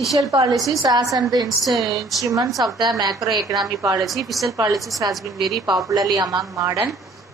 Fiscal policies as and the instruments of the macroeconomic policy. Fiscal policies has been very popularly among modern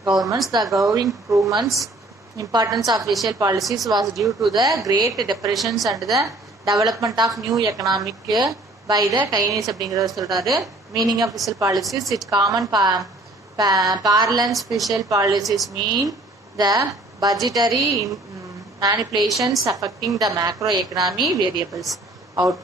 governments. The growing improvements importance of fiscal policies was due to the Great Depressions and the development of new economic by the Chinese அப்படிங்கிறத சொல்றாரு. Meaning of fiscal policies, its common parlance fiscal policies mean the budgetary manipulations affecting the macroeconomy variables. Out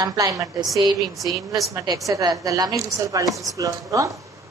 employment, savings, investment, etc. இதெல்லாமே fiscal policies குள்ள வந்துரும்.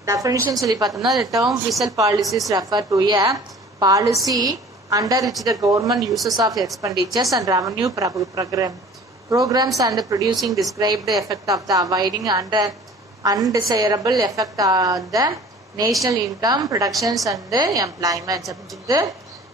Definition சொல்லி பார்த்தோம்னா the term fiscal policies refer to a policy under which the government uses of expenditures and revenue programs and producing described effect of the avoiding under undesirable effect on the national income, productions and employments அப்படின்னு சொல்லிட்டு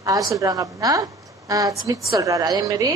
யார் சொல்றாங்க அப்படின்னா ஸ்மித் சொல்றாரு. அதே மாதிரி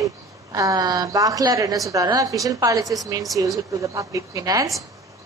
பாக்லர் என்ன சொல்றாரு, fiscal policies means use to the public finance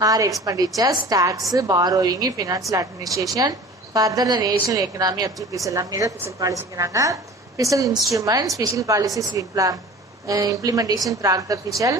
or expenditures, tax, borrowing, financial administration, further the national economy objectives எல்லாமே தான் ஃபிஷியல் பாலிசிங்கிறாங்க. Fiscal instruments, fiscal policies implementation through the fiscal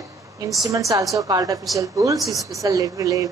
instruments also called the fiscal tools is fiscal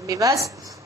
levers.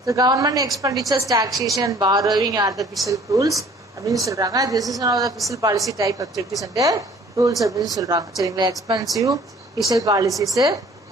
The government expenditures, taxation, borrowing are the fiscal tools அப்படின்னு சொல்றாங்க. This is one of the fiscal policy type objectives and tools அப்படின்னு சொல்றாங்க. சரிங்களா, எக்ஸ்பென்சிவ் ஃபிஷியல் policies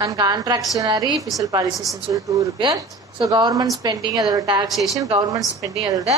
and contractionary ஃபிஷியல் பாலிசிஸ்ன்னு சொல்லி டூ இருக்கு. ஸோ கவர்மெண்ட் ஸ்பெண்டிங் அதோட டாக்ஸேஷன், கவர்மெண்ட் ஸ்பெண்டிங் அதோட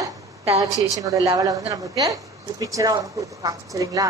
டாக்ஸேஷனோட லெவலை வந்து நமக்கு ஒரு பிக்சராக வந்து கொடுத்துருக்காங்க. சரிங்களா,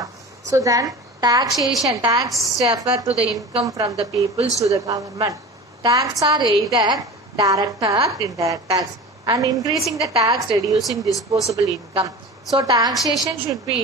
so then taxation, tax refer to the income from the people to the government. Tax are either direct or indirect tax, and increasing the tax reducing disposable income. So taxation should be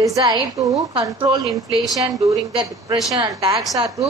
designed to control inflation during the depression, and tax are to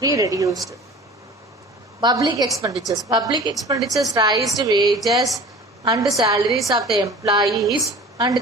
be reduced. Public expenditures raised wages and salaries of the employees and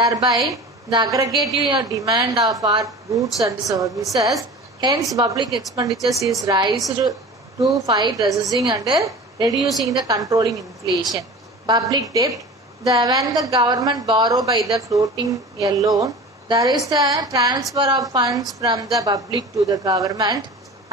thereby the aggregative demand of our goods and services. Hence public expenditures is raised to fight resisting and reducing the controlling inflation. Public debt, when the government borrow by the floating a loan, there is the transfer of funds from the public to the government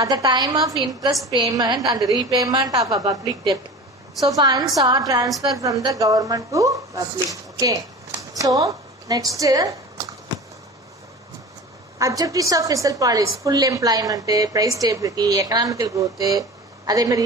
at the time of interest payment and repayment of a public debt. So funds are transferred from the government to public. Okay, so next objectives of fiscal policy: full employment, price stability, economical growth, அதே மாதிரி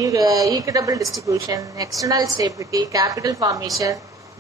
equitable distribution, external stability, capital formation,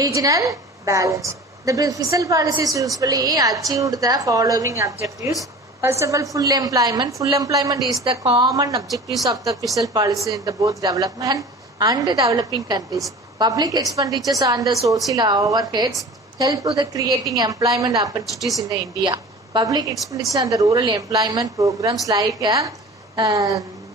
regional balance. The fiscal policies usually achieved the following objectives. First of all, full employment. Full employment is the common objectives of the fiscal policy in the both development and developing countries. Public expenditures on the social overheads help to the creating employment opportunities in the India. Public expenditure on the rural employment programs like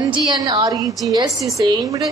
MGNREGS is aimed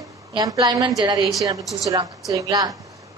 employment generation அப்படின்னு சொல்றாங்க. சரிங்களா,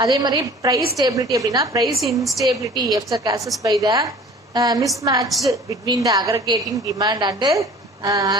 அதே மாதிரி price stability அப்படின்னா price instability if the caused by the mismatch between the aggregating demand and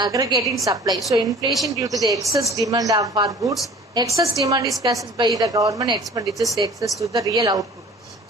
aggregating supply. So inflation due to the excess demand of our goods. Excess demand is caused by the government expenditures excess to the real output.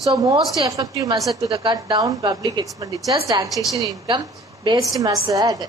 So most effective measure to the cut down public expenditures, taxation income based method.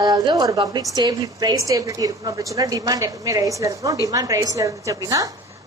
அதாவது ஒரு public stability, price stability இருக்கணும் அப்படின்னு சொன்னா டிமாண்ட் எப்பவுமே ரைஸ்ல இருக்கணும். டிமாண்ட் ரைஸ்ல இருந்துச்சு அப்படின்னா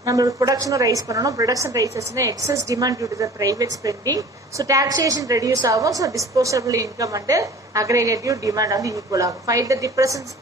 நம்மளோட ப்ரொடக்ஷனும் ரைஸ் பண்ணணும். ப்ரொடக்ஷன் ரைஸ் ஆச்சுன்னா excess demand due to the private spending. So taxation reduce ஆகும். So disposable income and aggregative demand வந்து ஈக்குவல் ஆகும். ஃபைட் த டிப்ரெஷன்ஸ்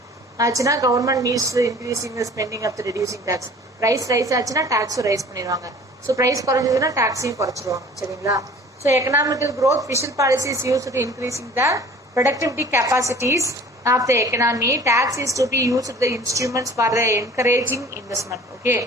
ஆச்சுன்னா government needs increasing spending of reducing tax. Price rise ஆச்சுன்னா டாக்ஸும் rise பண்ணிடுவாங்க. So price குறைஞ்சதுன்னா டாக்ஸையும் குறைச்சிருவாங்க. சரிங்களா, so economical growth, fiscal policy is used to increasing the productivity capacities of the economy. Tax is to be used the instruments for the encouraging investment. Okay,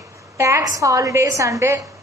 tax holidays and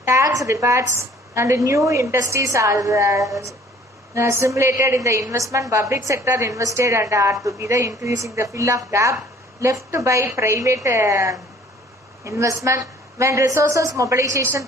tax rebates and new industries are stimulated in the investment. Public sector invested and are to be the increasing the fill of gap left by private investment when resources mobilization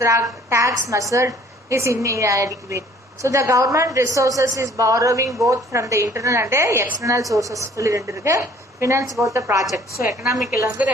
tax method is inadequate. So the government resources is borrowing both from the internal and external sources. சொல்லி ரெண்டு இருக்கு. finance both the project. So economical வந்து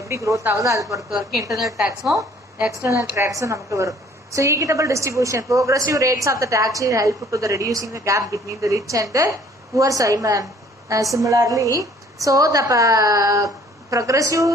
எப்படி growth ஆகுது அது பொறுத்த வரைக்கும் internal taxும் external taxும் நமக்கு வரும். So equitable distribution, progressive rates of the tax will help to the reducing the gap between the rich and the poor. Similarly, So the progressive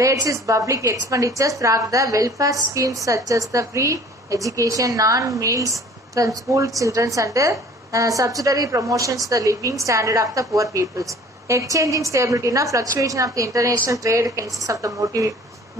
rates is public expenditures through the welfare schemes such as the free education, non-meals from school children, and subsidiary promotions the living standard of the poor peoples. Exchanging stability, fluctuation of the international trade consists of the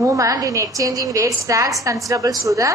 movement in exchanging rates tax considerable to the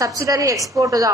subsidiary export to the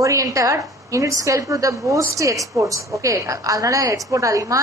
oriented in its help to the boost exports. Okay, அதனால export அதிகமா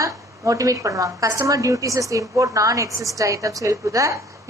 motivate பண்ணுவாங்க. Customer duties is the import non-excess items help to the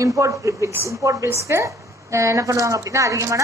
import billsக்கு என்ன பண்ணுவாங்க அப்படின்னா அதிகமான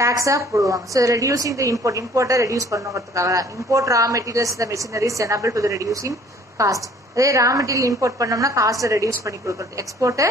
டாக்ஸா போடுவாங்க. ஸோ ரெடியூசிங் த இம்போர்ட்டை ரெடியூஸ் பண்ணுங்கிறதுக்காக import raw materials the machineries enable to the reducing cost. அதே ரா மெட்டீரியல் இம்போர்ட் பண்ணோம்னா காஸ்ட்டை ரெடியூஸ் பண்ணி கொடுக்குறது. எக்ஸ்போர்ட்டை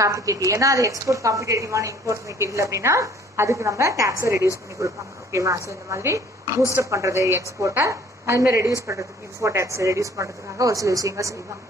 காம்படிட்டிவ், ஏன்னா அது எக்ஸ்போர்ட் காம்படிட்டிவான இம்போர்ட் மெட்டீரியல் அப்படின்னா அதுக்கு நம்ம டாக்ஸை ரெடியூஸ் பண்ணி கொடுப்பாங்க. ஓகேவா? ஸோ இந்த மாதிரி பூஸ்டப் பண்ணுறது எக்ஸ்போர்ட்டை, அதுமாதிரி ரெடியூஸ் பண்ணுறதுக்கு இம்போர்ட் டாக்ஸை ரெடியூஸ் பண்ணுறதுக்காக ஒரு சில விஷயங்கள் செய்வாங்க.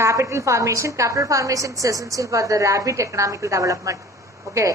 Capital formation is essential for the rapid economical development. Okay,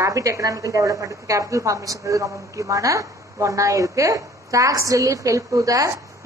rapid economical டெவலப்மெண்ட்டுக்கு கேபிட்டல் ஃபார்மேஷன் ரொம்ப முக்கியமான ஒன்றா இருக்கு. Tax relief help to the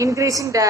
increasing the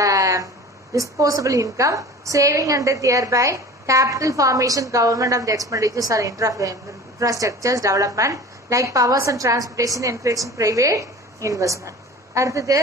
disposable income, saving and thereby capital formation, government of the expenditures or infrastructures development like powers and transportation, encouraging private investment. அடுத்தது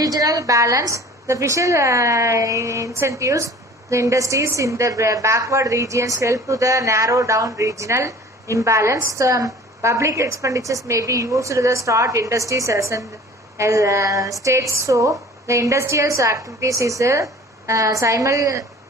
regional balance, the official incentives the industries in the backward regions help to the narrow down regional imbalance. Public expenditures may be used to the start industries as states, so the industrial activities is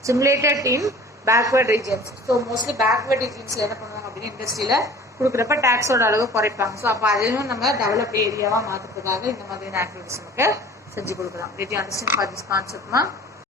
simulated in backward regions. So mostly backward regions என்ன பண்ணுவாங்க அப்படின்னா இண்டஸ்ட்ரியில கொடுக்குறப்ப டாக்ஸோட அளவு குறைப்பாங்க. ஸோ அப்போ அதையும் நம்ம டெவலப்டு ஏரியாவாக மாற்றுறதுக்காக இந்த மாதிரியான ஆக்டிவிட்டிஸ் நமக்கு செஞ்சு கொடுக்கலாம். Did you understand for this concept, ma'am?